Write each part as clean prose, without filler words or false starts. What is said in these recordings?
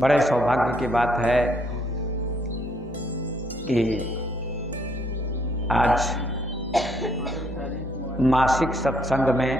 बड़े सौभाग्य की बात है कि आज मासिक सत्संग में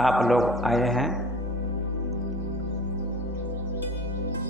आप लोग आए हैं।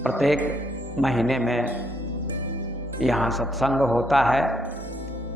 प्रत्येक महीने में यहाँ सत्संग होता है,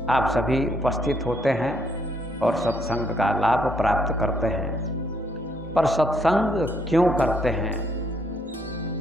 आप सभी उपस्थित होते हैं और सत्संग का लाभ प्राप्त करते हैं। पर सत्संग क्यों करते हैं?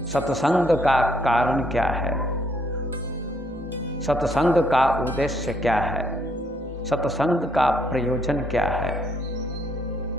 सत्संग का कारण क्या है? सत्संग का उद्देश्य क्या है? सत्संग का प्रयोजन क्या है?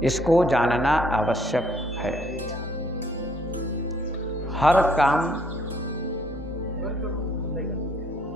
इसको जानना आवश्यक है।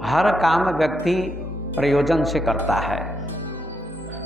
हर काम व्यक्ति प्रयोजन से करता है।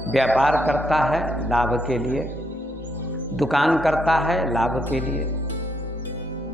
व्यापार करता है लाभ के लिए, दुकान करता है लाभ के लिए,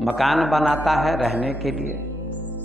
मकान बनाता है रहने के लिए,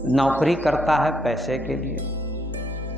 नौकरी करता है पैसे के लिए।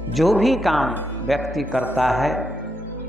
जो भी काम व्यक्ति करता है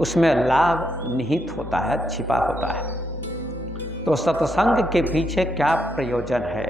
उसमें लाभ निहित होता है, छिपा होता है। तो सत्संग के पीछे क्या प्रयोजन है,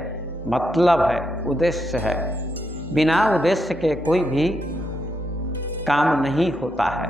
मतलब है, उद्देश्य है। बिना उद्देश्य के कोई भी काम नहीं होता है।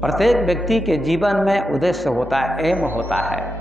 प्रत्येक व्यक्ति के जीवन में उद्देश्य होता है, एम होता है।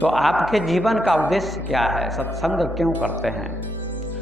तो आपके जीवन का उद्देश्य क्या है? सत्संग क्यों करते हैं?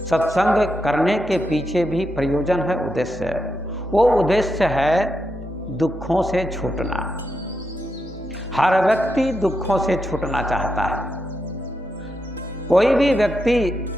सत्संग करने के पीछे भी प्रयोजन है, उद्देश्य है। वो उद्देश्य है दुखों से छूटना। हर व्यक्ति दुखों से छूटना चाहता है। कोई भी व्यक्ति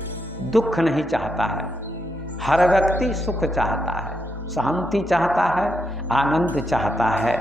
दुख नहीं चाहता है। हर व्यक्ति सुख चाहता है, शांति चाहता है, आनंद चाहता है,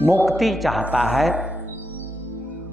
मुक्ति चाहता है।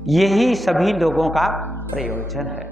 यही सभी लोगों का प्रयोजन है।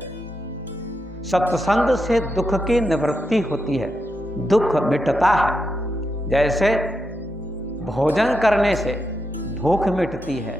सत्संग से दुख की निवृत्ति होती है, दुख मिटता है। जैसे भोजन करने से भूख मिटती है,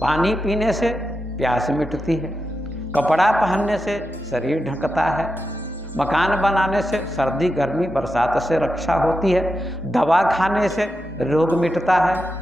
पानी पीने से प्यास मिटती है, कपड़ा पहनने से शरीर ढकता है, मकान बनाने से सर्दी गर्मी बरसात से रक्षा होती है, दवा खाने से रोग मिटता है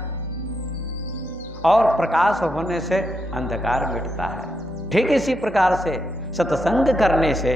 और प्रकाश होने से अंधकार मिटता है। ठीक इसी प्रकार से सत्संग करने से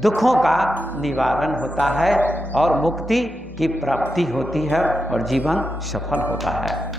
दुखों का निवारण होता है और मुक्ति की प्राप्ति होती है और जीवन सफल होता है।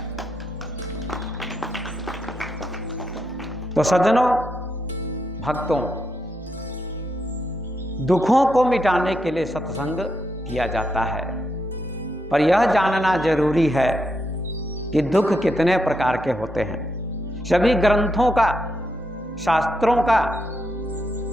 तो सज्जनों, भक्तों, दुखों को मिटाने के लिए सत्संग किया जाता है। पर यह जानना जरूरी है कि दुख कितने प्रकार के होते हैं। सभी ग्रंथों का, शास्त्रों का,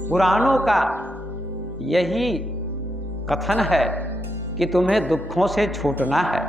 पुराणों का यही कथन है कि तुम्हें दुखों से छूटना है।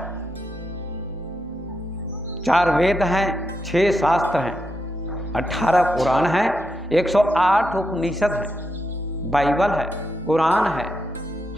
4 वेद हैं, 6 शास्त्र हैं, 18 पुराण हैं, 108 उपनिषद हैं, बाइबल है, कुरान है,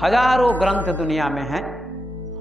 हजारों ग्रंथ दुनिया में हैं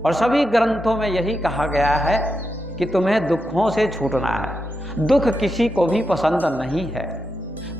और सभी ग्रंथों में यही कहा गया है कि तुम्हें दुखों से छूटना है। दुख किसी को भी पसंद नहीं है।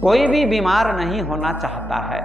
कोई भी बीमार नहीं होना चाहता है।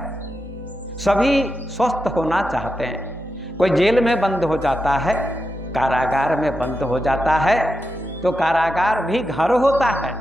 सभी स्वस्थ होना चाहते हैं। कोई जेल में बंद हो जाता है, कारागार में बंद हो जाता है, तो कारागार भी घर होता है,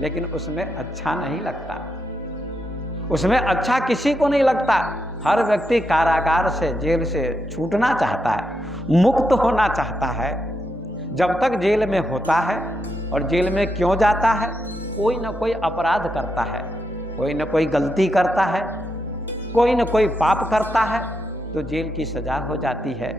लेकिन उसमें अच्छा नहीं लगता। उसमें अच्छा किसी को नहीं लगता। हर व्यक्ति कारागार से, जेल से छूटना चाहता है, मुक्त होना चाहता है। जब तक जेल में होता है, और जेल में क्यों जाता है? कोई ना कोई अपराध करता है, कोई ना कोई गलती करता है, कोई ना कोई पाप करता है, तो जेल की सजा हो जाती है,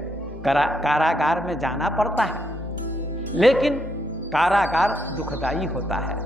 कारागार में जाना पड़ता है। लेकिन कारागार दुखदाई होता है,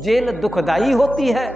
जेल दुखदाई होती है।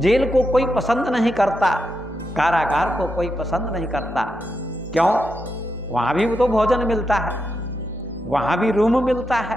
जेल को कोई पसंद नहीं करता, कारागार को कोई पसंद नहीं करता। क्यों? वहाँ भी तो भोजन मिलता है, वहाँ भी रूम मिलता है,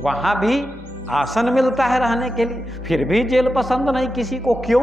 वहाँ भी आसन मिलता है रहने के लिए, फिर भी जेल पसंद नहीं किसी को। क्यों?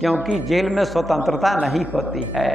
क्योंकि जेल में स्वतंत्रता नहीं होती है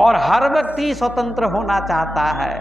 और हर व्यक्ति स्वतंत्र होना चाहता है।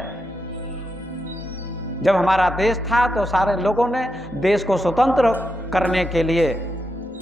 जब हमारा देश था तो सारे लोगों ने देश को स्वतंत्र करने के लिए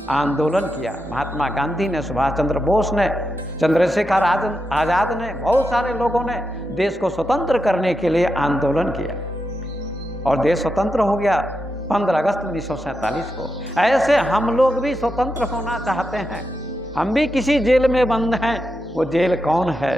आंदोलन किया। महात्मा गांधी ने, सुभाष चंद्र बोस ने, चंद्रशेखर आजाद ने, बहुत सारे लोगों ने देश को स्वतंत्र करने के लिए आंदोलन किया और देश स्वतंत्र हो गया। 15 अगस्त 1947 को। ऐसे हम लोग भी स्वतंत्र होना चाहते हैं। हम भी किसी जेल में बंद हैं। वो जेल कौन है?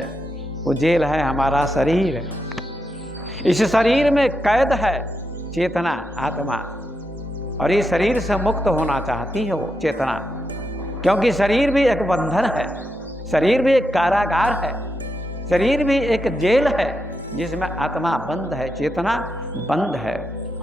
वो जेल है हमारा शरीर। इस शरीर में कैद है चेतना, आत्मा, और ये शरीर से मुक्त होना चाहती है वो चेतना, क्योंकि शरीर भी एक बंधन है, शरीर भी एक कारागार है, शरीर भी एक जेल है जिसमें आत्मा बंद है, चेतना बंद है।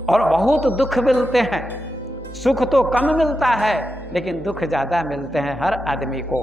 और बहुत दुख मिलते हैं। सुख तो कम मिलता है लेकिन दुख ज्यादा मिलते हैं हर आदमी को।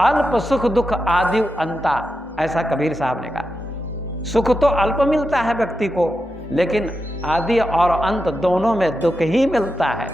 अल्प सुख दुख आदि अंता, ऐसा कबीर साहब ने कहा। सुख तो अल्प मिलता है व्यक्ति को, लेकिन आदि और अंत दोनों में दुख ही मिलता है।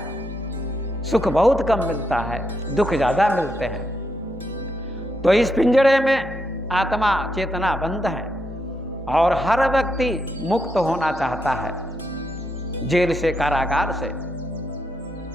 सुख बहुत कम मिलता है, दुख ज्यादा मिलते हैं। तो इस पिंजरे में आत्मा चेतना बंद है और हर व्यक्ति मुक्त होना चाहता है जेल से, कारागार से।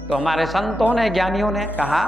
तो हमारे संतों ने, ज्ञानियों ने कहा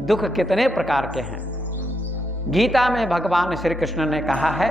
दुख कितने प्रकार के हैं। गीता में भगवान श्री कृष्ण ने कहा है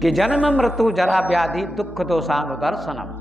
कि जन्म मृत्यु जरा व्याधि दुख दोषानुदर्शनम,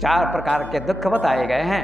4 प्रकार के दुख बताए गए हैं।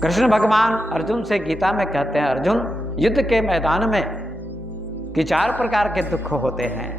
कृष्ण भगवान अर्जुन से गीता में कहते हैं, अर्जुन युद्ध के मैदान में कि 4 प्रकार के दुख होते हैं।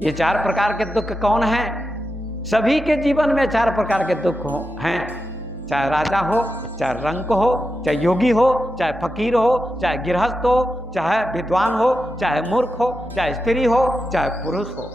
ये 4 प्रकार के दुख कौन हैं? सभी के जीवन में 4 प्रकार के दुख हैं, चाहे राजा हो, चाहे रंक हो, चाहे योगी हो, चाहे फकीर हो, चाहे गृहस्थ हो, चाहे विद्वान हो, चाहे मूर्ख हो, चाहे स्त्री हो, चाहे पुरुष हो,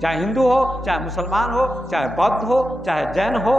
चाहे हिंदू हो, चाहे मुसलमान हो, चाहे बौद्ध हो, चाहे जैन हो,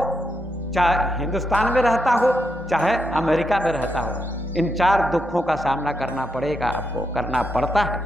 चाहे हिंदुस्तान में रहता हो, चाहे अमेरिका में रहता हो। इन 4 दुखों का सामना करना पड़ेगा, आपको करना पड़ता है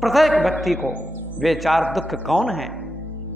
प्रत्येक व्यक्ति को। वे 4 दुख कौन हैं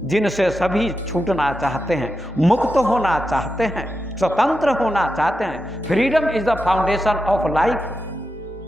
जिनसे सभी छूटना चाहते हैं, मुक्त होना चाहते हैं, स्वतंत्र होना चाहते हैं। Freedom is the foundation of life.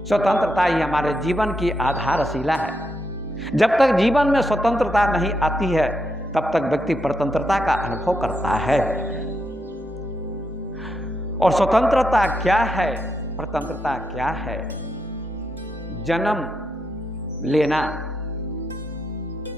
स्वतंत्रता ही हमारे जीवन की आधारशिला है। जब तक जीवन में स्वतंत्रता नहीं आती है तब तक व्यक्ति परतंत्रता का अनुभव करता है। और स्वतंत्रता क्या है, परतंत्रता क्या है? जन्म लेना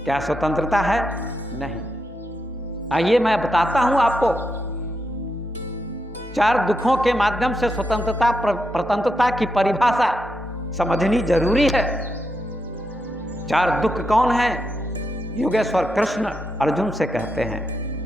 क्या स्वतंत्रता है? नहीं। आइए मैं बताता हूं आपको। 4 दुखों के माध्यम से स्वतंत्रता, परतंत्रता की परिभाषा समझनी जरूरी है। 4 दुख कौन है? योगेश्वर कृष्ण अर्जुन से कहते हैं,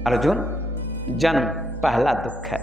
अर्जुन जन्म पहला दुख है,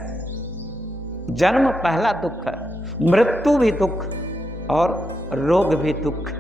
जन्म पहला दुख है, मृत्यु भी दुख और रोग भी दुख,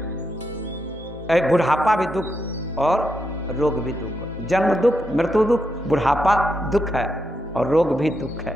बुढ़ापा भी दुख और रोग भी दुख। जन्म दुख, मृत्यु दुख, बुढ़ापा दुख है और रोग भी दुख है।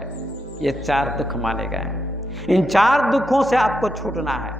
ये 4 दुख माने गए हैं। इन 4 दुखों से आपको छूटना है।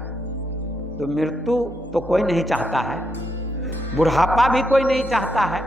तो मृत्यु तो कोई नहीं चाहता है, बुढ़ापा भी कोई नहीं चाहता है,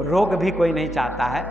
रोग भी कोई नहीं चाहता है,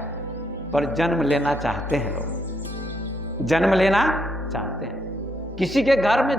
पर जन्म लेना चाहते हैं लोग, जन्म लेना चाहते हैं। किसी के घर में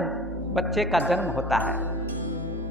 बच्चे का जन्म होता है,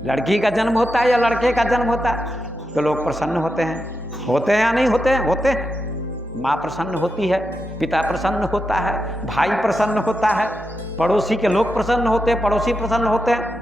लड़की का जन्म होता है या लड़के का जन्म होता है, तो लोग प्रसन्न होते हैं या नहीं होते हैं? होते हैं। माँ प्रसन्न होती है, पिता प्रसन्न होता है, भाई प्रसन्न होता है, पड़ोसी के लोग प्रसन्न होते हैं, पड़ोसी प्रसन्न होते हैं।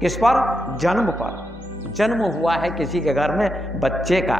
किस पर? जन्म पर। जन्म हुआ है किसी के घर में बच्चे का,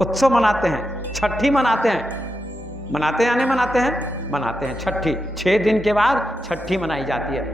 उत्सव मनाते हैं, छठी मनाते हैं। मनाते हैं या नहीं मनाते हैं? मनाते हैं। छठी 6 दिन के बाद छठी मनाई जाती है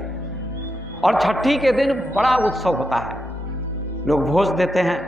और छठी के दिन बड़ा उत्सव होता है। लोग भोज देते हैं,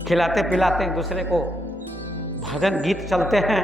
खिलाते पिलाते हैं दूसरे को, भजन गीत चलते हैं,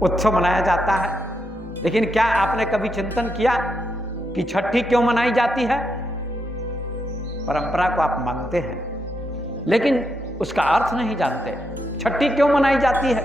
उत्सव मनाया जाता है। लेकिन क्या आपने कभी चिंतन किया कि छठी क्यों मनाई जाती है? परंपरा को आप मानते हैं लेकिन उसका अर्थ नहीं जानते। छठी क्यों मनाई जाती है?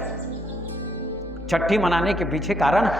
छठी मनाने के पीछे कारण है।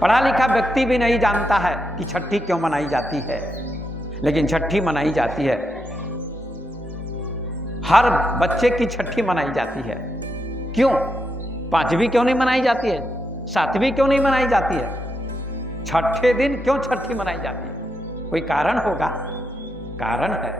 पढ़ा लिखा व्यक्ति भी नहीं जानता है कि छठी क्यों मनाई जाती है, लेकिन छठी मनाई जाती है। हर बच्चे की छठी मनाई जाती है। क्यों? 5वीं क्यों नहीं मनाई जाती है? 7वीं क्यों नहीं मनाई जाती है? छठे दिन क्यों छठी मनाई जाती है? कोई कारण होगा। कारण है,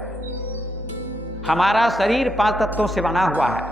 हमारा शरीर 5 तत्वों से बना हुआ है।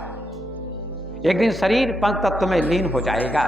एक दिन शरीर 5 तत्व में लीन हो जाएगा,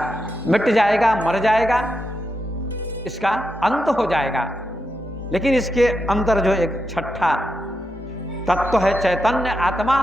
मिट जाएगा, मर जाएगा, इसका अंत हो जाएगा। लेकिन इसके अंदर जो एक छठा तत्व है चैतन्य आत्मा,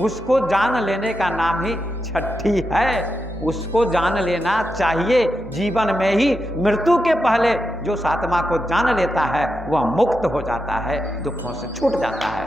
उसको जान लेने का नाम ही छठी है। उसको जान लेना चाहिए जीवन में ही। मृत्यु के पहले जो उस आत्मा को जान लेता है वह मुक्त हो जाता है, दुखों से छूट जाता है।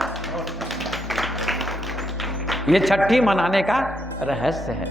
ये छठी मनाने का रहस्य है।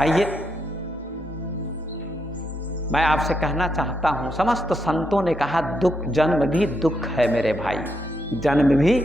आइए मैं आपसे कहना चाहता हूं, समस्त संतों ने कहा दुख, जन्म भी दुख है मेरे भाई, जन्म भी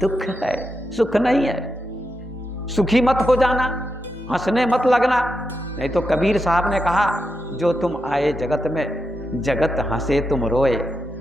दुख है, सुख नहीं है। सुखी मत हो जाना, हंसने मत लगना। नहीं तो कबीर साहब ने कहा जो तुम आए जगत में, जगत हंसे तुम रोए,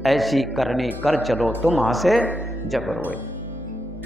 ऐसी करनी कर चलो तुम हंसे जग रोए।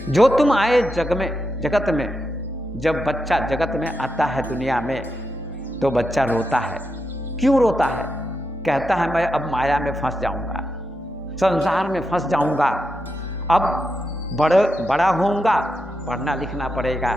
जो तुम आए जगत में, जब बच्चा जगत में आता है दुनिया में तो बच्चा रोता है। क्यों रोता है? कहता है मैं अब माया में फंस जाऊंगा, संसार में फंस जाऊंगा, अब बड़ा होऊंगा, पढ़ना लिखना पड़ेगा,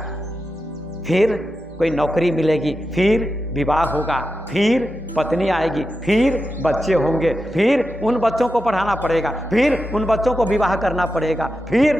फिर कोई नौकरी मिलेगी, फिर विवाह होगा, फिर पत्नी आएगी, फिर बच्चे होंगे, फिर उन बच्चों को पढ़ाना पड़ेगा, फिर उन बच्चों को विवाह करना पड़ेगा, फिर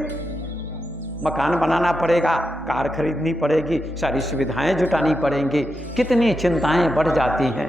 मकान बनाना पड़ेगा, कार खरीदनी पड़ेगी, सारी सुविधाएं जुटानी पड़ेंगी। कितनी चिंताएं बढ़ जाती हैं।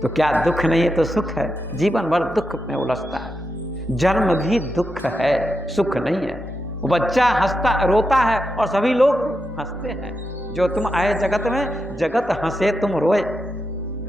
तो क्या दुख नहीं है तो सुख है। जीवन भर दुख में उलझता है। जन्म भी दुख है, सुख नहीं है। वो बच्चा हंसता रोता है और सभी लोग हंसते हैं। जो तुम आए जगत में, जगत हंसे तुम रोए।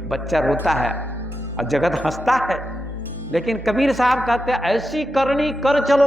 बच्चा रोता है और जगत हंसता है। लेकिन कबीर साहब कहते हैं ऐसी करनी कर चलो,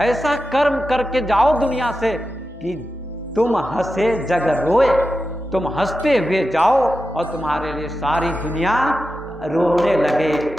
ऐसा कर्म करके जाओ दुनिया से कि तुम हंसे जग रोए। तुम हंसते हुए जाओ और तुम्हारे लिए सारी दुनिया रोने लगे।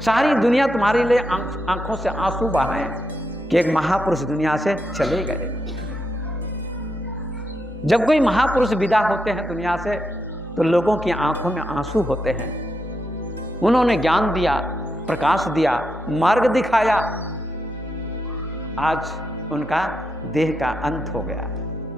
सारी दुनिया तुम्हारे लिए आंखों से आंसू बहाए कि एक महापुरुष दुनिया से चले गए। जब कोई महापुरुष विदा होते हैं दुनिया से तो लोगों की आंखों में आंसू होते हैं। उन्होंने ज्ञान दिया, प्रकाश दिया, मार्ग दिखाया। आज उनका देह का अंत हो गया,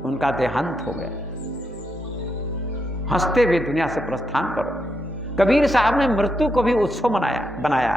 उनका देहांत हो गया। हंसते हुए दुनिया से प्रस्थान करो। कबीर साहब ने मृत्यु को भी उत्सव बनाया।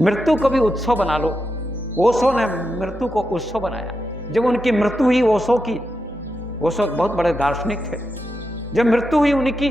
मृत्यु को भी उत्सव बना लो। ओशो ने मृत्यु को उत्सव बनाया। जब उनकी मृत्यु हुई ओशो की, ओशो बहुत बड़े दार्शनिक थे, जब मृत्यु हुई उनकी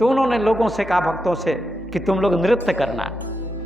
तो उन्होंने लोगों से कहा, भक्तों से, कि तुम लोग नृत्य करना,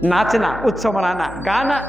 नाचना, उत्सव मनाना, गाना।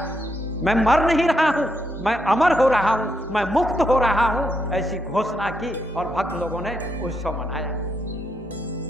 मैं मर नहीं रहा हूं, मैं अमर हो रहा हूं, मैं मुक्त हो रहा हूं, ऐसी घोषणा की और भक्त लोगों ने उत्सव मनाया।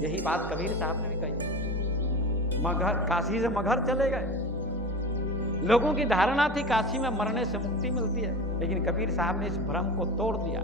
यही बात कबीर साहब ने भी कही। मगहर, काशी से मगहर चले गए। लोगों की धारणा थी काशी में मरने से मुक्ति मिलती है, लेकिन कबीर साहब ने इस भ्रम को तोड़ दिया।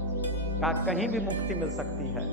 कहा कहीं भी मुक्ति मिल सकती है।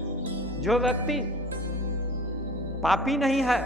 जो व्यक्ति पापी नहीं है,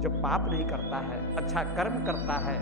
जो पाप नहीं करता है, अच्छा कर्म करता है,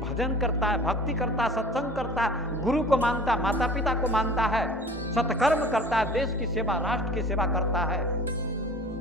भजन करता है, भक्ति करता है, सत्संग करता है, गुरु को मानता है, माता पिता को मानता है, सत्कर्म करता है, देश की सेवा, राष्ट्र की सेवा करता है,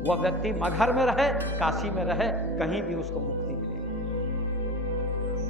वह व्यक्ति मगहर में रहे, काशी में रहे, कहीं भी उसको मुक्ति मिलेगी।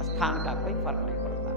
स्थान का कोई फर्क नहीं पड़ता।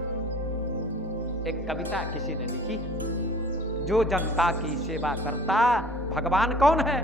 एक कविता किसी ने लिखी, जो जनता की सेवा करता, भगवान कौन है?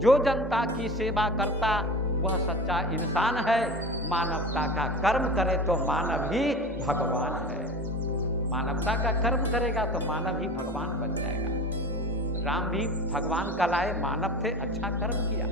जो जनता की सेवा करता वह सच्चा इंसान है। मानवता का कर्म करे तो मानव ही भगवान है। मानवता का कर्म करेगा तो मानव ही भगवान बन जाएगा। राम भी भगवान कहलाए, मानव थे, अच्छा कर्म किया,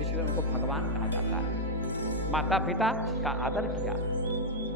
इसलिए उनको भगवान कहा जाता है। माता पिता का आदर किया।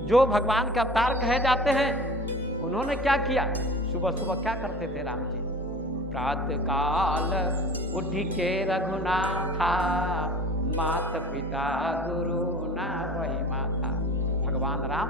जो भगवान के अवतार कहे जाते हैं, उन्होंने क्या किया? सुबह सुबह क्या करते थे राम जी? प्रातः काल उठ के रघुनाथा, माता पिता गुरु ना वही माता। भगवान राम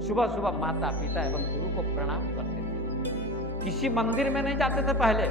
सुबह सुबह माता पिता एवं गुरु को प्रणाम करते थे। किसी मंदिर में नहीं जाते थे, पहले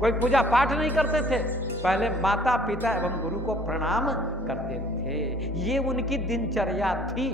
कोई पूजा पाठ नहीं करते थे, पहले माता पिता एवं गुरु को प्रणाम करते थे। ये उनकी दिनचर्या थी,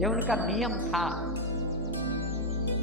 ये उनका नियम था,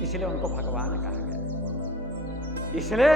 इसलिए उनको भगवान कहा गया। इसलिए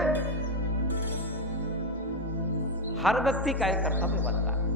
हर व्यक्ति का एक कर्तव्य बनता है।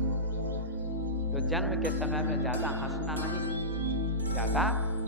तो जन्म के समय में ज्यादा हंसना नहीं, ज्यादा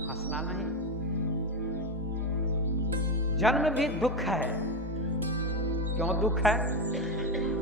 हंसना नहीं। जन्म भी दुख है। क्यों दुख है?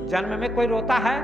जन्म में कोई रोता है?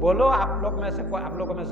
बोलो आप लोगों में से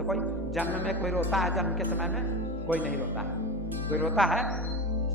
कोई जन्म में कोई रोता है? जन्म के समय में कोई नहीं रोता है। कोई रोता है?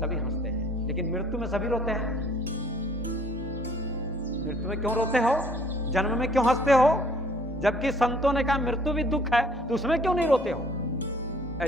सभी हंसते हैं। लेकिन मृत्यु में सभी रोते हैं? मृत्यु में क्यों रोते हो? जन्म में क्यों हंसते हो? जबकि संतों ने कहा मृत्यु भी दुख है, तो उसमें क्यों नहीं रोते हो?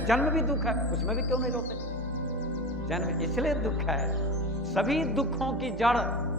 जन्म भी दुख है, उसमें भी क्यों नहीं रोते? जन्म इसलिए दुख है, सभी दुखों की जड़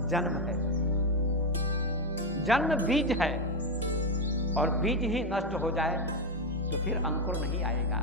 जन्म है। जन्म बीज है, और बीज ही नष्ट हो जाए तो फिर अंकुर नहीं आएगा,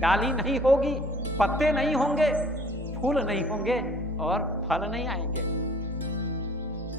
डाली नहीं होगी, पत्ते नहीं होंगे, फूल नहीं होंगे और फल नहीं आएंगे।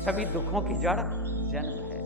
सभी दुखों की जड़ जन्म है।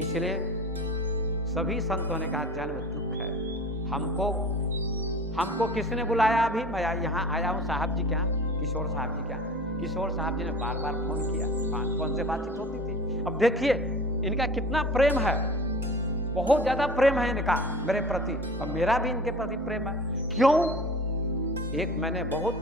इसलिए सभी संतों ने कहा जन्म दुख है। हमको किसने बुलाया? अभी मैं यहाँ आया हूँ साहब जी के यहाँ, किशोर साहब जी के यहाँ। किशोर साहब जी ने बार बार फोन किया, फोन से बातचीत होती थी। अब देखिए इनका कितना प्रेम है, बहुत ज्यादा प्रेम है इनका मेरे प्रति, और मेरा भी इनके प्रति प्रेम है। क्यों? एक मैंने बहुत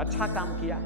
अच्छा काम किया,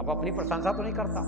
अब अपनी प्रशंसा तो नहीं करता,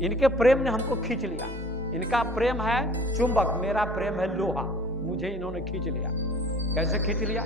इनके प्रेम ने हमको खींच लिया। इनका प्रेम है चुंबक, मेरा प्रेम है लोहा, मुझे इन्होंने खींच लिया। कैसे खींच लिया?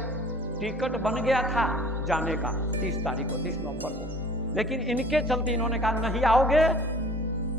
टिकट बन गया था जाने का 30 तारीख को, 30 नवंबर को, लेकिन इनके चलते इन्होंने कहा नहीं आओगे,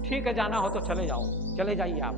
ठीक है जाना हो तो चले जाओ, चले जाइए आप।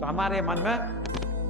तो हमारे मन में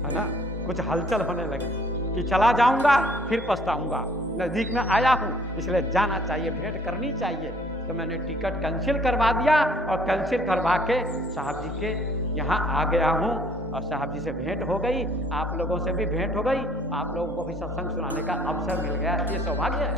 है ना कुछ हलचल होने लगी कि चला जाऊंगा फिर पछताऊंगा, नजदीक में आया हूं इसलिए जाना चाहिए, भेंट करनी चाहिए। तो मैंने टिकट कैंसिल करवा दिया और कैंसिल करवा के साहब जी के यहाँ आ गया हूँ, और साहब जी से भेंट हो गई, आप लोगों से भी भेंट हो गई, आप लोगों को भी सत्संग सुनाने का अवसर मिल गया, ये सौभाग्य है।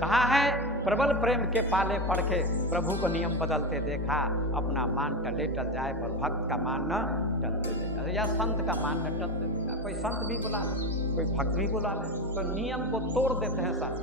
कहा है प्रबल प्रेम के पाले पड़ के प्रभु को नियम बदलते देखा, अपना मान टले टल जाए पर भक्त का मान न टलते देखा, या संत का मान न टलते देखा। कोई संत भी बुला ले, कोई भक्त भी बुला ले, तो नियम को तोड़ देते हैं संत।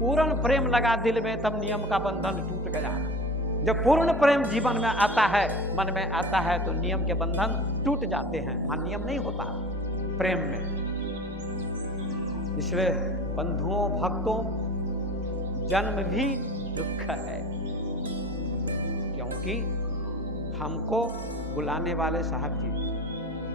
पूर्ण प्रेम लगा दिल में तब नियम का बंधन टूट गया। जब पूर्ण प्रेम जीवन में आता है, मन में आता है, तो नियम के बंधन टूट जाते हैं। वहां नियम नहीं होता प्रेम में। इसलिए बंधुओं भक्तों, जन्म भी दुख है, क्योंकि हमको बुलाने वाले साहब जी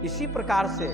इसी प्रकार से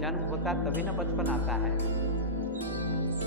जन्म होता तभी ना बचपन आता है,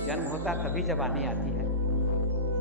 जन्म होता है तभी जवानी आती है,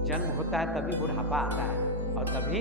जन्म होता है तभी बुढ़ापा आता है, और तभी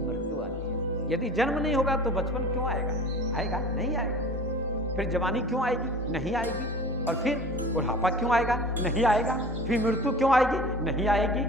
मृत्यु आती है। यदि जन्म नहीं होगा तो बचपन क्यों आएगा? आएगा नहीं आएगा। फिर जवानी क्यों आएगी? नहीं आएगी। और फिर बुढ़ापा क्यों आएगा? नहीं आएगा। फिर मृत्यु क्यों आएगी? नहीं आएगी।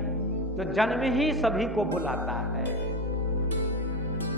तो जन्म ही सभी को बुलाता है,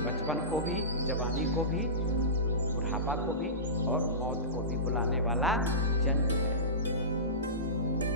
बचपन को भी, जवानी को भी, बुढ़ापा को भी और मौत को भी बुलाने वाला जन्म है।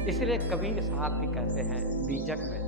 इसलिए कबीर साहब भी कहते हैं बीजक में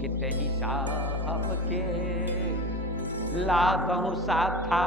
कि तेही साहब के लागहु साथा,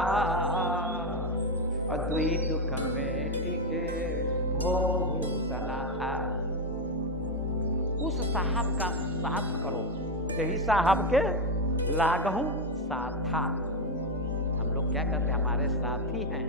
और दुई दुख में टिके हो सना था। उस साहब का साथ करो, तेही साहब के लागहु साथा। हम लोग क्या कहते हैं? हमारे साथी हैं,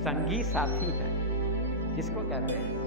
संगी साथी हैं। किसको कहते हैं?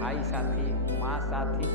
भाई साथी, माँ साथी,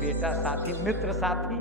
बेटा साथी, मित्र साथी,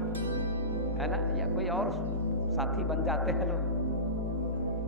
है ना, या कोई और साथी बन जाते हैं लोग।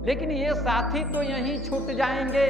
लेकिन ये साथी तो यहीं छूट जाएंगे।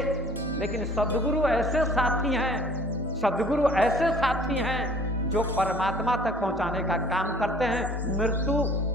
लेकिन सद्गुरु ऐसे साथी हैं, सद्गुरु ऐसे साथी हैं जो परमात्मा तक पहुंचाने का काम करते हैं, मृत्यु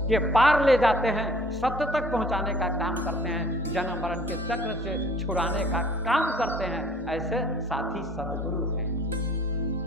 के पार ले जाते हैं, सत्य तक पहुंचाने का काम करते हैं, जन्म मरण के चक्र से छुड़ाने का काम करते हैं। ऐसे साथी सद्गुरु हैं,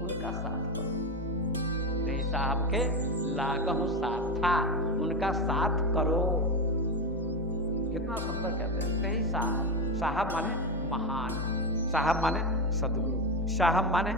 उनका साथ करो। साहब के लागहु साथा, उनका साथ करो। कितना सुंदर कहते हैं। तेही साहब, साहब माने महान, साहब माने सद्गुरु, साहब माने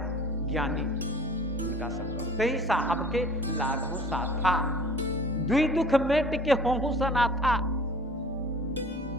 ज्ञानी, उनका संग करो। तेही साहब के लागहु साथा, दुई दुख मेट के होहु सनाथा।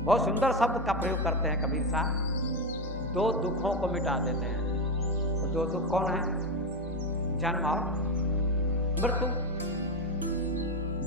बहुत सुंदर शब्द का प्रयोग करते हैं कबीर साहब। दो दुखों को मिटा देते हैं। तो दो दुख कौन है? जन्म और मृत्यु।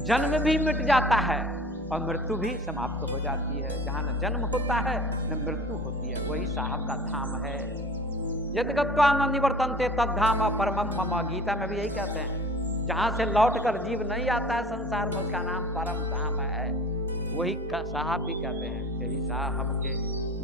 जन्म भी मिट जाता है और मृत्यु भी समाप्त हो जाती है। जहां न जन्म होता है न मृत्यु होती है, वही साहब का धाम है। यदि गत्वा न निवर्तन्ते तद्धाम परमम मम, गीता में भी यही कहते हैं। जहां से लौटकर जीव नहीं आता है संसार में, उसका नाम परम धाम है। वही साहब भी कहते हैं, तेरी साहब के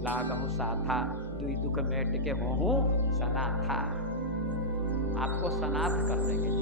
लागहु साथा, दुई दुख मेट के होहूं सनाथा। आपको सनाथ कर देंगे।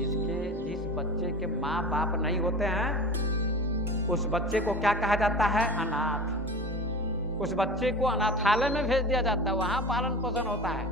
जिस बच्चे के माँ बाप नहीं होते हैं उस बच्चे को क्या कहा जाता है? अनाथ। उस बच्चे को अनाथालय में भेज दिया जाता है, वहां पालन पोषण होता है।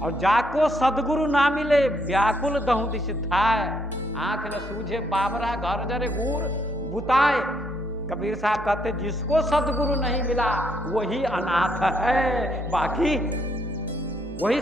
और जाको सदगुरु ना मिले व्याकुल दहु दिसिधाय, आंख न सूझे बाबरा घर जरे गूर बुताए। कबीर साहब कहते जिसको सदगुरु नहीं मिला वही अनाथ है, बाकी वही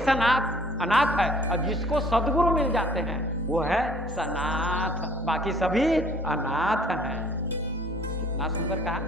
अनाथ है। और जिसको सदगुरु मिल जाते हैं वो है सनाथ, बाकी सभी अनाथ हैं। कितना सुंदर कहा।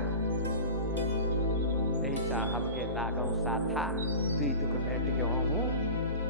यही साहब के लागहु साथा, दुई दुख मेट के होहूं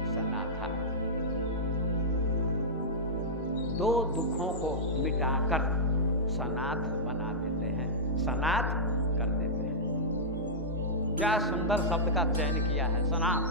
सनाथा। दो दुखों को मिटाकर सनाथ बना देते हैं, सनाथ कर देते हैं। क्या सुंदर शब्द का चयन किया है, सनाथ।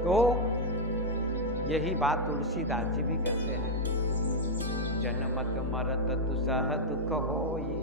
तो यही बात तुलसीदास जी भी कहते हैं, जन्मत मरत दुसह दुख होई,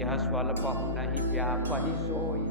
यह स्वल्प नहीं व्यापहि सोई।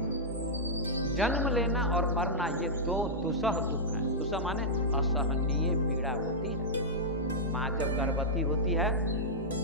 जन्म लेना और मरना ये दो दुसह दुख है। दुसह माने असहनीय पीड़ा होती है। माँ जब गर्भवती होती है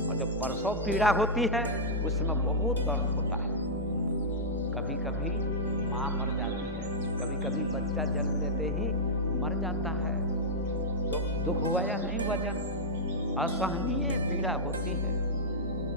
और जब प्रसव पीड़ा होती है उसमें बहुत दर्द होता है। कभी कभी माँ मर जाती है, कभी कभी बच्चा जन्म लेते ही मर जाता है। तो दुख हुआ या नहीं हुआ जन्म, असहनीय पीड़ा होती है।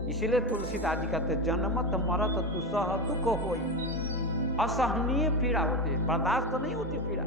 इसीलिए तुलसीदास जी कहते जन्मत मरत दुसह दुख होई। असहनीय पीड़ा होती है, बर्दाश्त तो नहीं होती पीड़ा,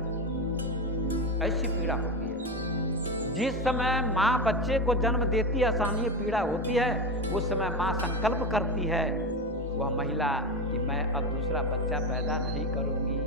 ऐसी पीड़ा होती है। जिस समय माँ बच्चे को जन्म देती है असहनीय पीड़ा होती है, उस समय माँ संकल्प करती है वह महिला कि मैं अब दूसरा बच्चा पैदा नहीं करूंगी।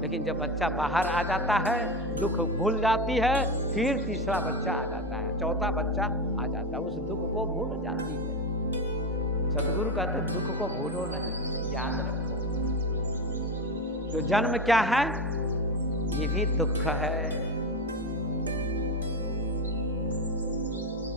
लेकिन जब बच्चा बाहर आ जाता है दुख भूल जाती है, फिर तीसरा बच्चा आ जाता है, चौथा बच्चा आ जाता है, उस दुख को भूल जाती है। सदगुरु कहते दुख को भूलो नहीं, याद रखो। तो जन्म क्या है? ये भी दुख है।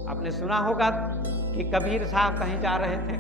आपने सुना होगा कि कबीर साहब कहीं जा रहे थे,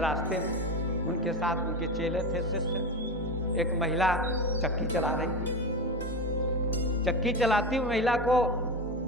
रास्ते में उनके साथ उनके चेले थे, शिष्य। एक महिला चक्की चला रही थी। चक्की चलाती हुई महिला को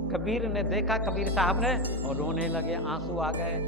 कबीर ने देखा, कबीर साहब ने, और रोने लगे, आंसू आ गए।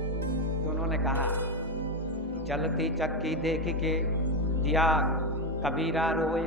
तो उन्होंने कहा चलती चक्की देख के दिया कबीरा रोए,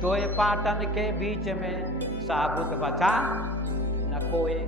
दोए पाटन के बीच में साबुत बचा न कोए।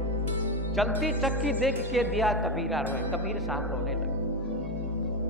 चलती चक्की देख के दिया कबीरा रोए, कबीर साहब रोने लगे।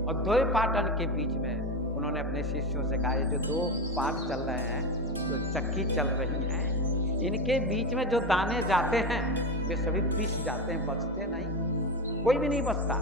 और दोए पाटन के बीच में उन्होंने अपने शिष्यों से कहा, ये जो दो पाट चल रहे हैं, जो चक्की चल रही हैं, इनके बीच में जो दाने जाते हैं वे सभी पिस जाते हैं, बचते नहीं, कोई भी नहीं बचता।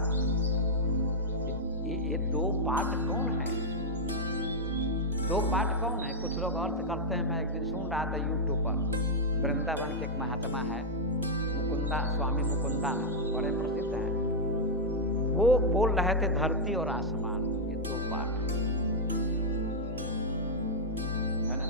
ये दो पाट कौन है? दो पाट कौन है? कुछ लोग अर्थ करते हैं। मैं एक दिन सुन रहा था यूट्यूब पर, वृंदावन के एक महात्मा है मुकुंदा, स्वामी मुकुंदा, बड़े प्रसिद्ध हैं। वो बोल रहे थे धरती और आसमान, ये दो पाट है ना।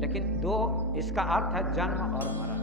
लेकिन दो, इसका अर्थ है जन्म और मरण,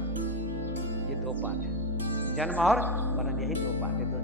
ये दो पाट है। जन्म और मरण यही दो पाट है। दो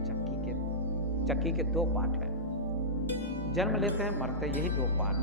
चक्की के दो पाट है। जन्म लेते हैं, मरते, यही दो पाट।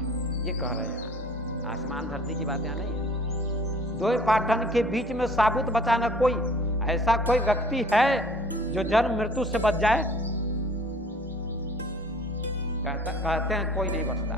ये कह रहे हैं, आसमान धरती की बात यहाँ नहीं है। दो पाटन के बीच में साबुत बचाना, कोई ऐसा कोई व्यक्ति है जो जन्म मृत्यु से बच जाए? कहते हैं कोई नहीं बचता।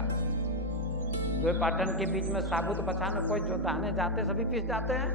दो पाटन के बीच में साबुत बचाना, कोई जो दाने जाते सभी पिस जाते हैं।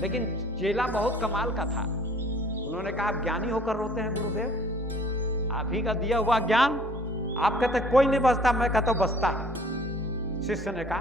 लेकिन चेला बहुत कमाल का था। उन्होंने कहा आप ज्ञानी होकर रोते हैं गुरुदेव, आप ही का दिया हुआ ज्ञान, आप कहते कोई नहीं बचता, मैं कहता हूं बचता है। शिष्य ने कहा,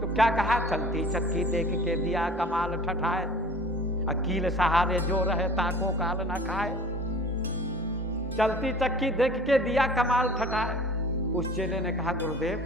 तो क्या कहा? चलती चक्की देख के दिया कमाल ठठाए, अकील सहारे जो रहे ताको काल ना खाए। चलती चक्की देख के दिया कमाल ठठाए। उस चेले ने कहा गुरुदेव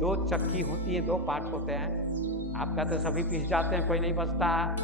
दो चक्की होती है, दो पार्ट होते हैं, आप कहते सभी पिस जाते हैं, कोई नहीं बचता।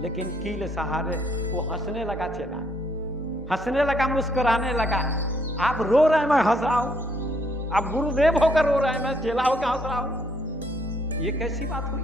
लेकिन कील सहारे, वो हंसने लगा चेला, हंसने लगा, मुस्कुराने लगा। आप रो रहे हैं, मैं हंस रहा हूं। आप गुरुदेव होकर रो रहे हैं, मैं चेला होकर हंस रहा हूं। ये कैसी बात हुई?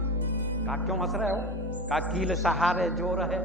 कहा क्यों हंस रहे हो? कहा कील सहारे जो रहे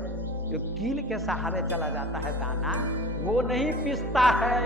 जो कील के सहारे चला जाता है दाना, वो नहीं पिसता है,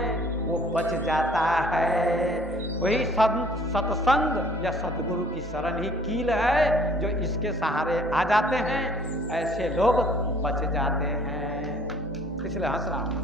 वो बच जाता है। वही सत्संग या सतगुरु की शरण ही कील है, जो इसके सहारे आ जाते हैं, ऐसे लोग बच जाते हैं। इसलिए हंस रहा हूं।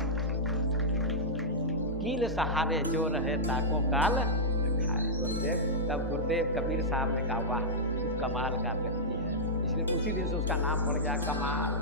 कील सहारे जो रहे ताको काल खाए। गुरुदेव, तब गुरुदेव कबीर साहब ने कहा, वाह तू कमाल का व्यक्ति है। इसलिए उसी दिन से उसका नाम पड़ गया कमाल।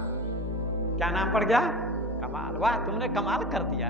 क्या नाम पड़ गया? कमाल। वाह तुमने कमाल कर दिया।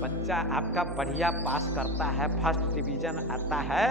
बच्चा आपका बढ़िया पास करता है, फर्स्ट डिवीजन आता है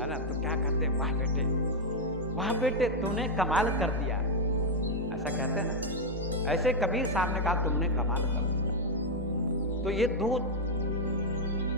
ना, तो क्या कहते हैं, वाह बेटे तूने कमाल कर दिया, ऐसा कहते हैं ना। ऐसे कबीर साहब ने कहा तुमने कमाल कर दिया। तो ये दो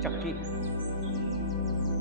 चक्की है।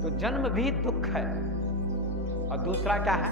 तो जन्म भी दुख है, और दूसरा क्या है?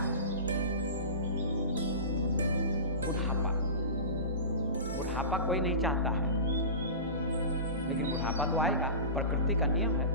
बुढ़ापा। बुढ़ापा कोई नहीं चाहता है, लेकिन बुढ़ापा तो आएगा, प्रकृति का नियम है,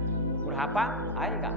बुढ़ापा आएगा।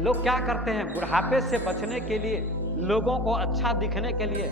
लोग क्या करते हैं, बुढ़ापे से बचने के लिए, लोगों को अच्छा दिखने के लिए,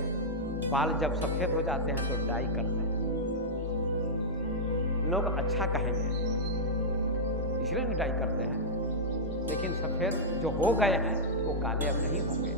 बाल जब सफेद हो जाते हैं तो डाई करते हैं। लोग अच्छा कहेंगे इसलिए नहीं डाई करते हैं, लेकिन सफेद जो हो गए हैं वो काले अब नहीं होंगे।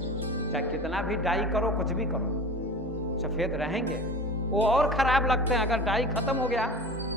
चाहे कितना भी डाई करो, कुछ भी करो, सफेद रहेंगे। वो और खराब लगते हैं अगर डाई खत्म हो गया,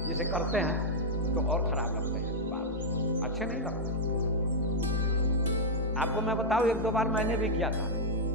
जिसे करते हैं तो और खराब लगते हैं, बाल अच्छे नहीं लगते। आपको मैं बताऊं, एक दो बार मैंने भी किया था।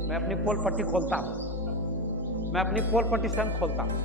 मैं अपनी पोल पट्टी खोलता हूं, मैं अपनी पोल पट्टी स्वयं खोलता हूं।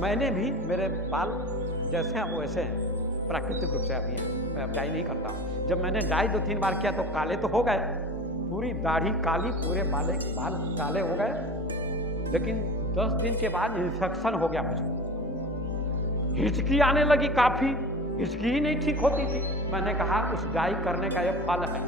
मैंने भी, मेरे बाल जैसे हैं वो वैसे हैं, प्राकृतिक रूप से अभी हैं, मैं अब डाई नहीं करता हूं। जब मैंने डाई 2-3 बार किया तो काले तो हो गए, पूरी दाढ़ी काली, पूरे बाल काले हो गए। लेकिन 10 दिन के बाद इन्फेक्शन हो गया मुझको, हिचकी आने लगी काफी, हिचकी ही नहीं ठीक होती थी। मैंने कहा उस डाई करने का यह फल है।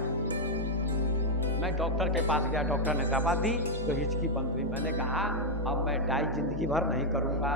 मैं डॉक्टर के पास गया, डॉक्टर ने दवा दी तो हिचकी बंद हुई। मैंने कहा अब मैं डाई जिंदगी भर नहीं करूंगा,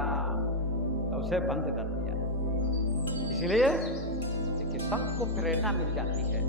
तो उसे बंद कर दिया। इसलिए कि सबको प्रेरणा मिल जाती है,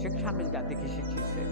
शिक्षा मिल जाती है किसी चीज से।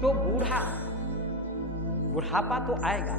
तो बुढ़ापा तो आएगा,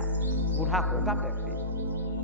बूढ़ा होगा व्यक्ति।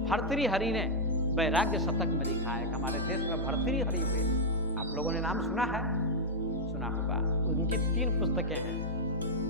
भर्तृहरि ने वैराग्य शतक में लिखा है कि हमारे देश में भर्तृहरि हुए। आप लोगों ने नाम सुना है, सुना होगा। उनकी 3 पुस्तकें हैं,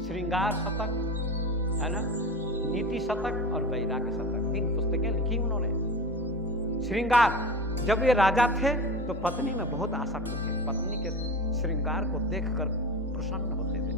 श्रृंगार शतक है ना, नीति शतक और वैराग्य शतक। 3 पुस्तकें लिखी उन्होंने। श्रृंगार, जब ये राजा थे तो पत्नी में बहुत आसक्त थे, पत्नी के श्रृंगार को देखकर प्रसन्न होते थे।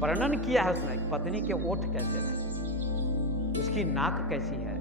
वर्णन किया है उसमें पत्नी के ओठ कैसे हैं, उसकी नाक कैसी है,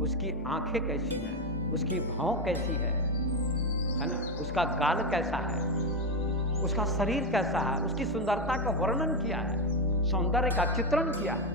उसकी आंखें कैसी हैं, उसकी भौं कैसी है ना, उसका गाल कैसा है, उसका शरीर कैसा है, उसकी सुंदरता का वर्णन किया है, सौंदर्य का चित्रण किया है।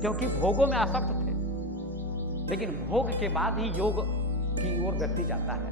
क्योंकि भोगों में आसक्त थे, लेकिन भोग के बाद ही योग की ओर व्यक्ति जाता है।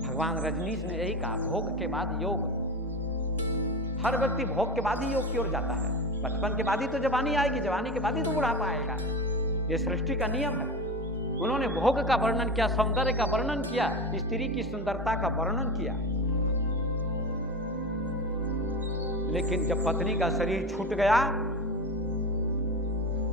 भगवान रजनीश ने यही कहा, भोग के बाद योग। हर व्यक्ति भोग के बाद ही योग की ओर जाता है। बचपन के बाद ही तो जवानी आएगी, जवानी के बाद ही तो बुढ़ापा आएगा। ये सृष्टि का नियम है। उन्होंने भोग का वर्णन किया, सौंदर्य का वर्णन किया, स्त्री की सुंदरता का वर्णन किया। लेकिन जब पत्नी का शरीर छूट गया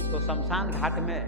तो शमशान घाट में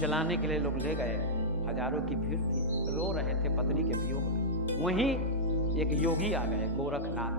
जलाने के लिए लोग ले गए। हजारों की भीड़ थी, रो रहे थे पत्नी के वियोग में। वहीं एक योगी आ गए, गोरखनाथ।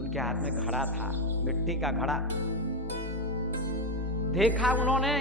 उनके हाथ में घड़ा था, मिट्टी का घड़ा। देखा उन्होंने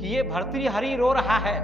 कि ये भर्तृहरि रो रहा है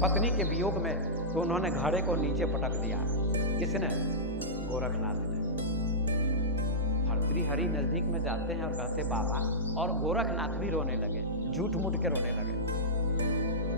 पत्नी के वियोग में, तो उन्होंने घड़े को नीचे पटक दिया। किसने? गोरखनाथ ने। भर्तृहरि नजदीक में जाते हैं और कहते बाबा, और गोरखनाथ भी रोने लगे, झूठ मूठ के रोने लगे।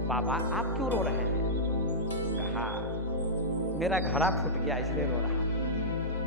बाबा आप क्यों रो रहे हैं? कहा मेरा घड़ा फूट गया इसलिए रो रहा।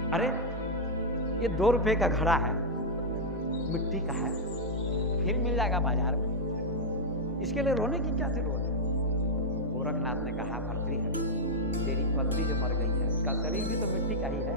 अरे ये 2 रुपए का घड़ा है, मिट्टी का है, फिर मिल जाएगा बाजार में, इसके लिए रोने की क्या जरूरत है? गोरखनाथ ने कहा भर्तृहरि तेरी पत्नी जो मर गई है उसका शरीर भी तो मिट्टी का ही है,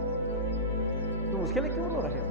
तुम उसके लिए क्यों रो रहे हो?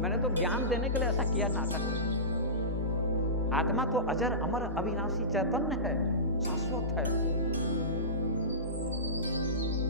मैंने तो ज्ञान देने के लिए ऐसा किया नाटक। आत्मा तो अजर अमर अविनाशी चैतन्य है, शाश्वत है।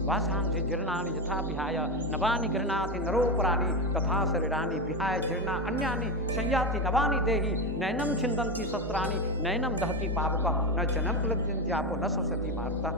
वासांसि जीर्णानि यथा विहाय नवानि गृह्णाति नरोपराणि तथा शरीराणि विहाय जीर्णा अन्यानि संयाति नवानि देहि नैनम छिन्दन्ति शस्त्राणि नैनम दहति पावकः न जन्म क्लज्जन्ति आपो न शोषयति मारुतः।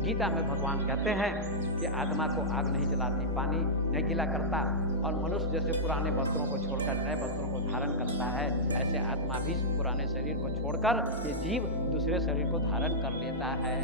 गीता में भगवान कहते हैं कि आत्मा को आग नहीं जलाती, पानी नहीं गीला करता, और मनुष्य जैसे पुराने वस्त्रों को छोड़कर नए वस्त्रों को धारण करता है, ऐसे आत्मा भी पुराने शरीर को छोड़कर ये जीव दूसरे शरीर को धारण कर लेता है।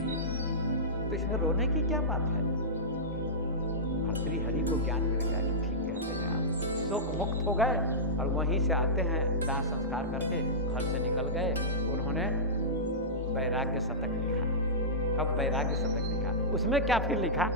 जीव तो इसमें रोने की क्या बात है? भर्तृहरि को ज्ञान मिल गया कि ठीक कहते हैं आप, शोक मुक्त हो गए और वहीं से आते हैं दाह संस्कार करके घर से निकल गए। उन्होंने वैराग्य शतक लिखा। अब वैराग्य शतक लिखा, उसमें क्या फिर लिखा?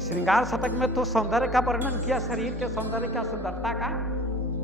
श्रृंगार शतक में तो सौंदर्य का वर्णन किया, शरीर के सौंदर्य का, सुंदरता का।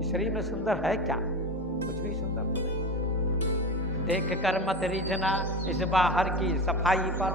इस शरीर में सुंदर है क्या? कुछ भी सुंदर तो नहीं। देख कर मत रीझना इस बाहर की सफाई पर,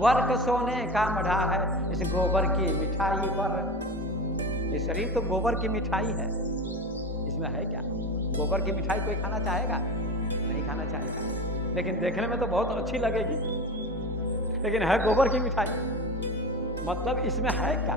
वर्क सोने का मढ़ा है इस गोबर की मिठाई पर। ये शरीर तो गोबर की मिठाई है, इसमें है क्या? गोबर की मिठाई कोई खाना चाहेगा? नहीं खाना चाहेगा, लेकिन देखने में तो बहुत अच्छी लगेगी, लेकिन है गोबर की मिठाई। मतलब इसमें है क्या?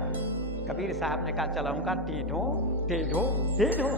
कबीर साहब ने कहा चलऊंगा टेढ़ो टेढ़ो टेढ़ो,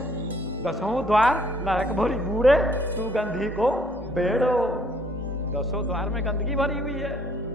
दसों द्वार नरक भरी बूढ़े तू गंधी को बेड़ो। दसों द्वार में गंदगी भरी हुई है,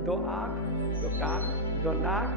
2 आंख, 2 कान, 2 नाक,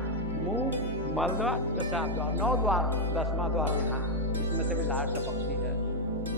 मुंह, मल द्वार, पेशाब द्वार, 9 द्वार, 10वां द्वार यहाँ, इसमें से भी लार टपकती है।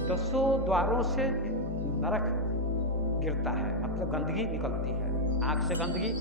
10 द्वारों से नरक गिरता है, मतलब गंदगी निकलती है। आंख से गंदगी,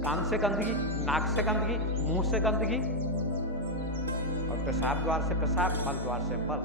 कान से गंदगी, नाक से गंदगी, मुंह से गंदगी, और पेशाब द्वार से पेशाब, मल द्वार से मल।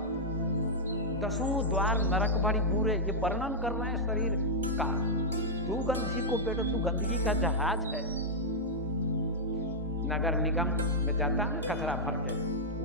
10 द्वार नरक भरी बूढ़े, ये वर्णन कर रहे हैं शरीर का। तू गंदगी को बेटो, तू गंदगी का जहाज है। नगर निगम में जाता है कचरा भर के,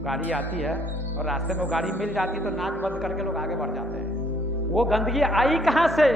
गाड़ी आती है और रास्ते में वो गाड़ी मिल जाती है तो नाक बंद करके लोग आगे बढ़ जाते हैं। वो गंदगी आई कहाँ से?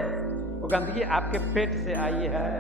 वो गंदगी आपके पेट से आई है।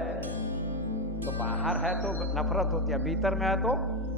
तो बाहर है तो नफरत होती है, भीतर में है तो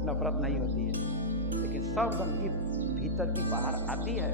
नफरत नहीं होती है, लेकिन सब गंदगी भीतर की बाहर आती है।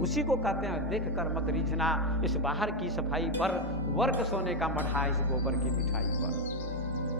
उसी को कहते हैं देख कर मत रीझना इस बाहर की सफाई पर, वर्क सोने का मढ़ा इस गोबर की मिठाई पर।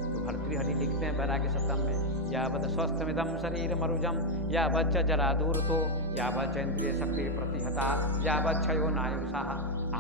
तो भर्तृहरि लिखते हैं वैराग्य शतक में, यावत् स्वस्थमिदं शरीर मरुजम यावच्च जरा दूर तो यावच्च इंद्रिय शक्ति प्रतिहता यावच्च क्षयो नायुषाः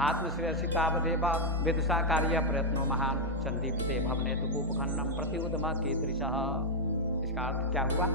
आत्मश्रेयसितावदेवा विदुषा कार्य प्रयत्नो महान संदीप्ते भवने तो कूपखंडम प्रत्युदमा कीदृशः। इसका अर्थ क्या हुआ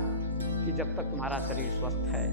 कि जब तक तुम्हारा शरीर स्वस्थ है,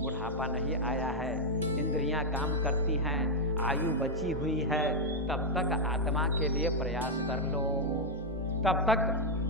बुढ़ापा नहीं आया है, इंद्रियां काम करती हैं, आयु बची हुई है, तब तक आत्मा के लिए प्रयास कर लो, तब तक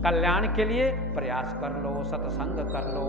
कल्याण के लिए प्रयास कर लो, सत्संग कर लो।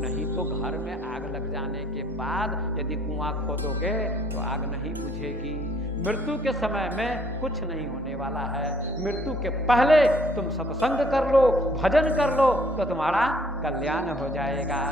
नहीं तो घर में आग लग जाने के बाद यदि कुआं खोदोगे तो आग नहीं बुझेगी। मृत्यु के समय में कुछ नहीं होने वाला है। मृत्यु के पहले तुम सत्संग कर लो, भजन कर लो, तो तुम्हारा कल्याण हो जाएगा।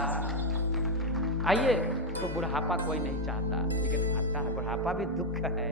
आइए, तो बुढ़ापा कोई नहीं चाहता, लेकिन आता है बुढ़ापा भी दुख है।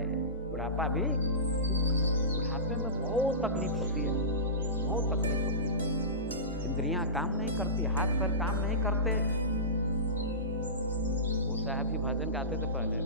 बुढ़ापा भी बुढ़ापे में बहुत तकलीफ होती है, बहुत तकलीफ होती है। इंद्रियां काम नहीं करती, हाथ पैर काम नहीं करते। वो साहब भी भजन गाते थे पहले,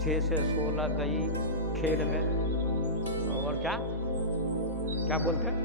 6 से 16 गई खेल में, और क्या क्या बोलते,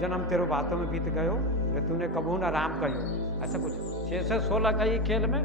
जन्म तेरो बातों में बीत गयो तूने कबू ना राम कहो, ऐसा कुछ। 6 से 16 गई खेल में,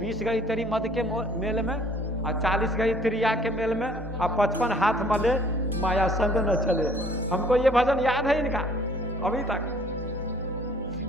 20 गई तेरी मद के मेल में, और 40 गई त्रिया के मेल में, और 55 हाथ मले माया संग न चले। हमको ये भजन याद है इनका अभी तक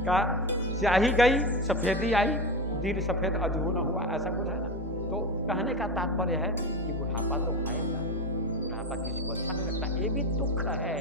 का। स्याही गई सफेदी आई, दिल सफेद अजहू न हुआ, ऐसा कुछ है ना। तो कहने का तात्पर्य है कि बुढ़ापा तो आएगा, बुढ़ापा किसी को अच्छा नहीं लगता, ये भी दुख है।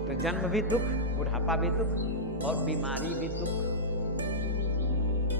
तो जन्म भी दुख, बुढ़ापा भी दुख, और बीमारी भी दुख।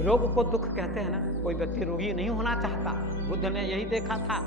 रोग को दुख कहते हैं ना। कोई व्यक्ति रोगी नहीं होना चाहता, बुद्ध ने यही देखा था।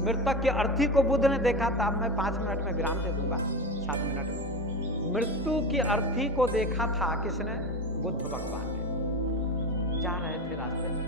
मृतक के अर्थी को बुद्ध ने देखा था। अब मैं 5 मिनट में विराम दे दूंगा, 7 मिनट में। मृत्यु की अर्थी को देखा था किसने? बुद्ध भगवान ने। जा रहे थे रास्ते में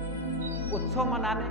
उत्सव मनाने,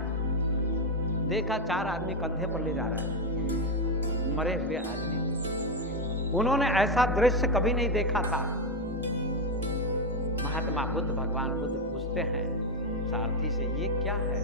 देखा 4 आदमी कंधे पर ले जा रहे हैं, मरे हुए आदमी। उन्होंने ऐसा दृश्य कभी नहीं देखा था। महात्मा बुद्ध, भगवान बुद्ध पूछते हैं सारथी से, ये क्या है?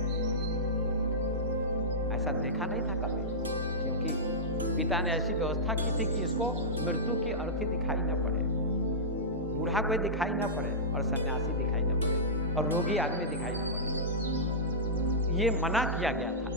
ऐसा देखा नहीं था कभी, क्योंकि पिता ने ऐसी व्यवस्था की थी कि इसको मृत्यु की अर्थी दिखाई न पड़े, बूढ़ा कोई दिखाई न पड़े और सन्यासी दिखाई न पड़े और रोगी आदमी दिखाई न पड़े। ये मना किया गया था,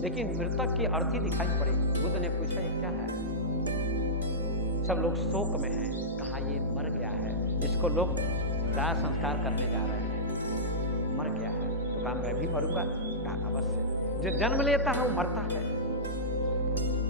लेकिन मृतक की अर्थी दिखाई पड़ी। बुद्ध ने पूछा ये क्या है? सब लोग शोक में हैं, कहा ये मर गया है, इसको लोग दाह संस्कार करने जा रहे हैं, मर गया है। तो कहा मैं भी मरूंगा? कहा अवश्य, जो जन्म लेता है वो मरता है।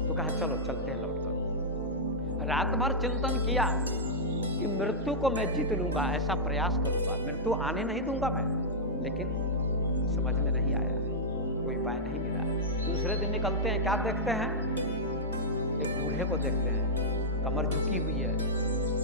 तो कहा चलो चलते हैं लौट कर। रात भर चिंतन किया कि मृत्यु को मैं जीत लूंगा, ऐसा प्रयास करूंगा, मृत्यु आने नहीं दूंगा मैं, लेकिन समझ में नहीं आया, कोई उपाय नहीं मिला। दूसरे दिन निकलते हैं, क्या देखते हैं? एक बूढ़े को देखते हैं, कमर झुकी हुई है।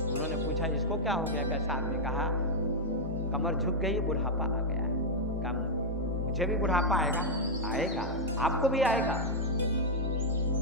उन्होंने पूछा इसको क्या हो गया? कैसा आदमी? कहा कमर झुक गई, बुढ़ापा आ गया है। कहा मुझे भी बुढ़ापा आएगा? आएगा, आपको भी आएगा।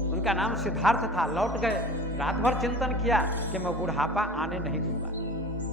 उनका नाम सिद्धार्थ था। लौट गए, रात भर चिंतन किया कि मैं बुढ़ापा आने नहीं दूंगा,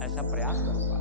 ऐसा प्रयास करूंगा,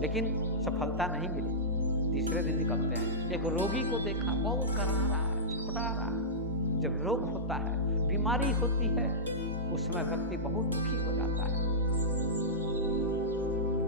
लेकिन सफलता नहीं मिली। तीसरे दिन निकलते हैं, एक रोगी को देखा, बहुत करा रहा है, छटपटा रहा है। जब रोग होता है, बीमारी होती है, उस समय व्यक्ति बहुत दुखी हो जाता है।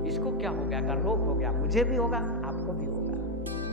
इसको क्या हो गया? का रोग हो गया, मुझे भी होगा, आपको भी होगा।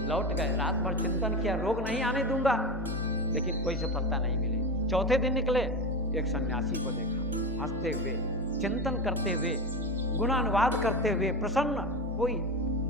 लौट गए, रात भर चिंतन किया, रोग नहीं आने दूंगा, लेकिन कोई सफलता नहीं मिली। चौथे दिन निकले, एक सन्यासी को देखा, हंसते हुए, चिंतन करते हुए, गुणानुवाद करते हुए, प्रसन्न, कोई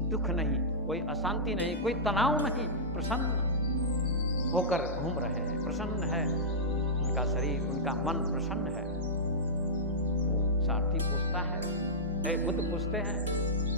दुख नहीं, कोई अशांति नहीं, कोई तनाव नहीं, प्रसन्न होकर घूम रहे हैं, प्रसन्न है उनका शरीर, उनका मन प्रसन्न है। सारथी पूछता है, बुद्ध पूछते हैं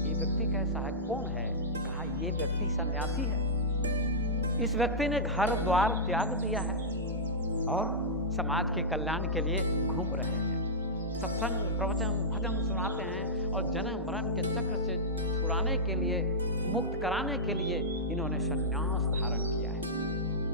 ये व्यक्ति कैसा है, कौन है? कहा ये व्यक्ति सन्यासी है। इस व्यक्ति ने घर द्वार त्याग दिया है और समाज के कल्याण के लिए घूम रहे हैं, सत्संग प्रवचन भजन सुनाते हैं और जन्म मरण के चक्र से छुड़ाने के लिए, मुक्त कराने के लिए इन्होंने संन्यास धारण किया है।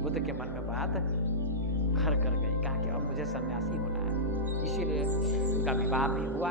बुद्ध के मन में बात घर कर गई, कहा कि अब मुझे सन्यासी होना है। इसीलिए उनका विवाह भी हुआ,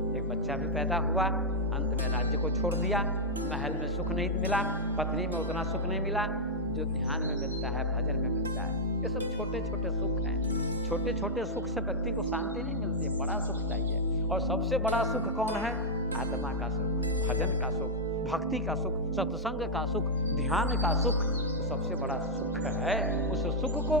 एक बच्चा भी पैदा हुआ। अंत में राज्य को छोड़ दिया, महल में सुख नहीं मिला, पत्नी में उतना सुख नहीं मिला जो ध्यान में मिलता है, भजन में मिलता है। ये सब छोटे छोटे सुख हैं। छोटे छोटे सुख से व्यक्ति को शांति नहीं मिलती है, बड़ा सुख चाहिए। और सबसे बड़ा सुख कौन है? आत्मा का सुख, भजन का सुख, भक्ति का सुख, सत्संग का सुख, ध्यान का सुख, तो सबसे बड़ा सुख है। उस सुख को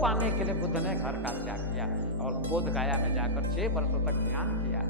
पाने के लिए बुद्ध ने घर का त्याग किया और बोध गया में जाकर 6 वर्षों तक ध्यान किया।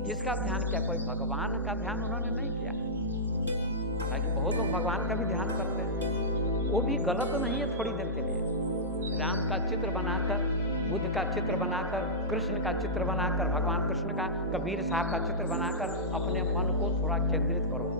किसका ध्यान किया? कोई भगवान का ध्यान उन्होंने नहीं किया। हालांकि बहुत लोग भगवान का भी ध्यान करते हैं, वो भी गलत नहीं है थोड़ी देर के लिए। राम का चित्र बनाकर, बुद्ध का चित्र बनाकर, कृष्ण का चित्र बनाकर, भगवान कृष्ण का, कबीर साहब का चित्र बनाकर अपने मन को थोड़ा केंद्रित करो,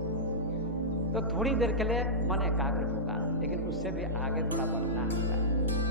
तो थोड़ी देर के लिए मन एकाग्र होगा। लेकिन उससे भी आगे थोड़ा बढ़ना है,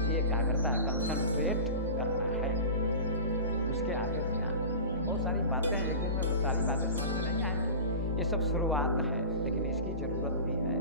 ये एकाग्रता, कंसंट्रेट करना है, उसके आगे ध्यान। बहुत सारी बातें हैं, एक दिन में सारी बातें समझ में नहीं आएंगी, ये सब शुरुआत है, लेकिन इसकी जरूरत भी है।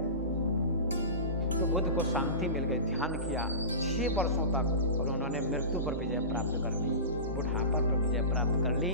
तो बुद्ध को शांति मिल गई, ध्यान किया 6 वर्षों तक और उन्होंने मृत्यु पर विजय प्राप्त कर ली, बुढ़ापा पर विजय प्राप्त कर ली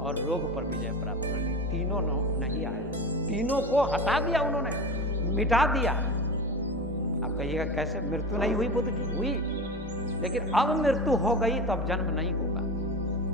और रोग पर विजय प्राप्त कर ली। तीनों नहीं आए, तीनों को हटा दिया उन्होंने, मिटा दिया। अब कहिएगा कैसे? मृत्यु नहीं हुई बुद्ध की? हुई, लेकिन अब मृत्यु हो गई तो अब जन्म नहीं होगा,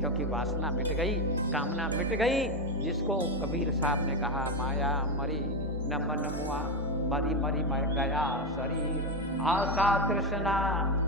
क्योंकि वासना मिट गई, कामना मिट गई। जिसको कबीर साहब ने कहा, माया मरी न मन मुआ, मरी मरी मर गया शरीर, आशा तृष्णा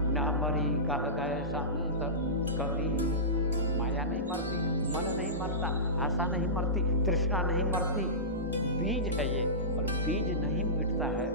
न मरी कह गए संत कबीर। माया नहीं मरती, मन नहीं मरता, आशा नहीं मरती, तृष्णा नहीं मरती, बीज है ये, और बीज नहीं मिटता है।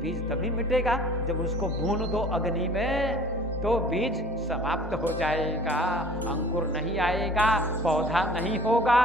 बीज तभी मिटेगा जब उसको भून दो अग्नि में, तो बीज समाप्त हो जाएगा, अंकुर नहीं आएगा, पौधा नहीं होगा।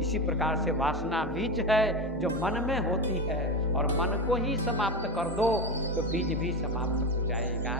इसी प्रकार से वासना बीज है जो मन में होती है, और मन को ही समाप्त कर दो तो बीज भी समाप्त हो जाएगा।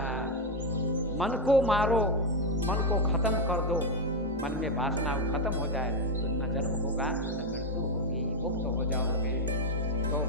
मन को मारो, मन को खत्म कर दो, मन में वासना खत्म हो जाए तो न जन्म होगा न मृत्यु होगी, मुक्त हो जाओगे। तो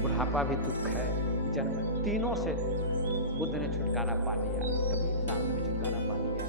बुढ़ापा भी दुख है, जन्म, तीनों से बुद्ध ने छुटकारा पा लिया, कबीर साहब ने छुटकारा पा लिया।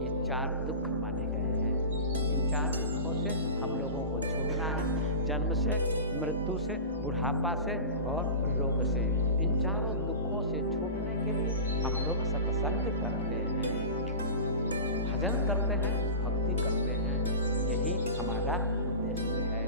ये 4 दुख माने गए हैं। इन 4 दुखों से हम लोगों को छूटना है, जन्म से, मृत्यु से, बुढ़ापा से और रोग से। इन चारों दुखों से छूटने के लिए हम लोग सत्संग करते हैं, भजन करते हैं, भक्ति करते हैं। यही हमारा उद्देश्य है,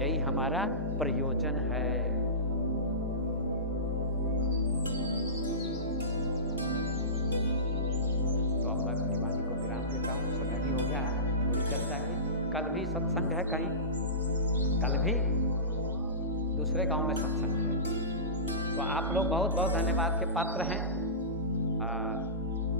यही हमारा प्रयोजन है। तो अब मैं अपनी वाणी को विराम देता हूँ, समय भी हो गया, थोड़ी चर्चा की। कल भी सत्संग है कहीं, कल भी दूसरे गांव में सत्संग है। तो आप लोग बहुत बहुत धन्यवाद के पात्र हैं।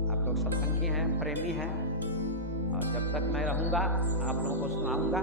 आप लोग सत्संगी हैं, प्रेमी हैं, और जब तक मैं रहूँगा आप लोगों को सुनाऊँगा।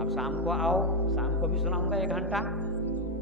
आप शाम को आओ, शाम को भी सुनाऊँगा 1 घंटा,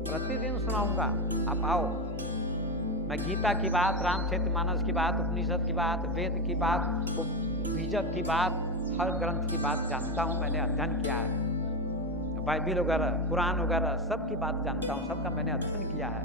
प्रतिदिन सुनाऊँगा। आप आओ, मैं गीता की बात, रामचरितमानस की बात, उपनिषद की बात, वेद की बात, बीजक की बात, हर ग्रंथ की बात जानता हूँ, मैंने अध्ययन किया है। बाइबिल वगैरह, कुरान वगैरह सब की बात जानता हूँ, सबका मैंने अध्ययन किया है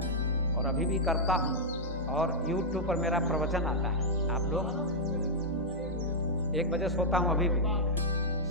और अभी भी करता हूँ। और YouTube पर मेरा प्रवचन आता है। आप लोग 1 बजे सोता हूँ, अभी भी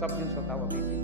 सब दिन सोता हूँ, अभी भी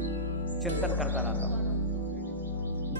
चिंतन करता रहता हूँ।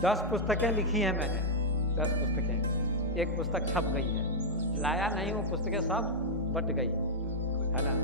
10 पुस्तकें लिखी हैं मैंने, 10 पुस्तकें, 1 पुस्तक छप गई है, लाया नहीं, वो पुस्तकें सब बट गई, है ना,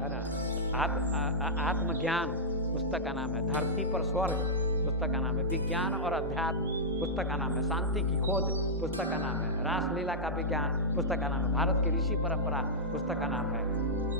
है ना। आत्मज्ञान पुस्तक का नाम है, धरती पर स्वर्ग पुस्तक का नाम है, विज्ञान और अध्यात्म पुस्तक का नाम है, शांति की खोज पुस्तक का नाम है, रासलीला का विज्ञान पुस्तक का नाम है, भारत की ऋषि परंपरा पुस्तक का नाम है,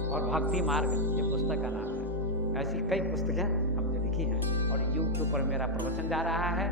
और भक्ति मार्ग ये पुस्तक का नाम है। ऐसी कई पुस्तकें हमने लिखी हैं और YouTube पर मेरा प्रवचन जा रहा है।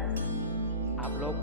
आप लोग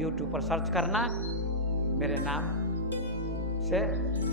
YouTube पर सर्च करना मेरे नाम से,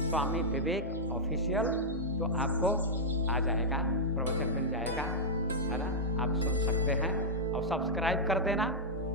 स्वामी विवेक ऑफिशियल, तो आपको आ जाएगा, प्रवचन मिल जाएगा, है ना। आप सुन सकते हैं और सब्सक्राइब कर देना।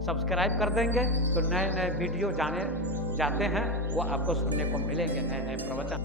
सब्सक्राइब कर देंगे तो नए नए वीडियो जाते हैं, वो आपको सुनने को मिलेंगे, नए नए प्रवचन।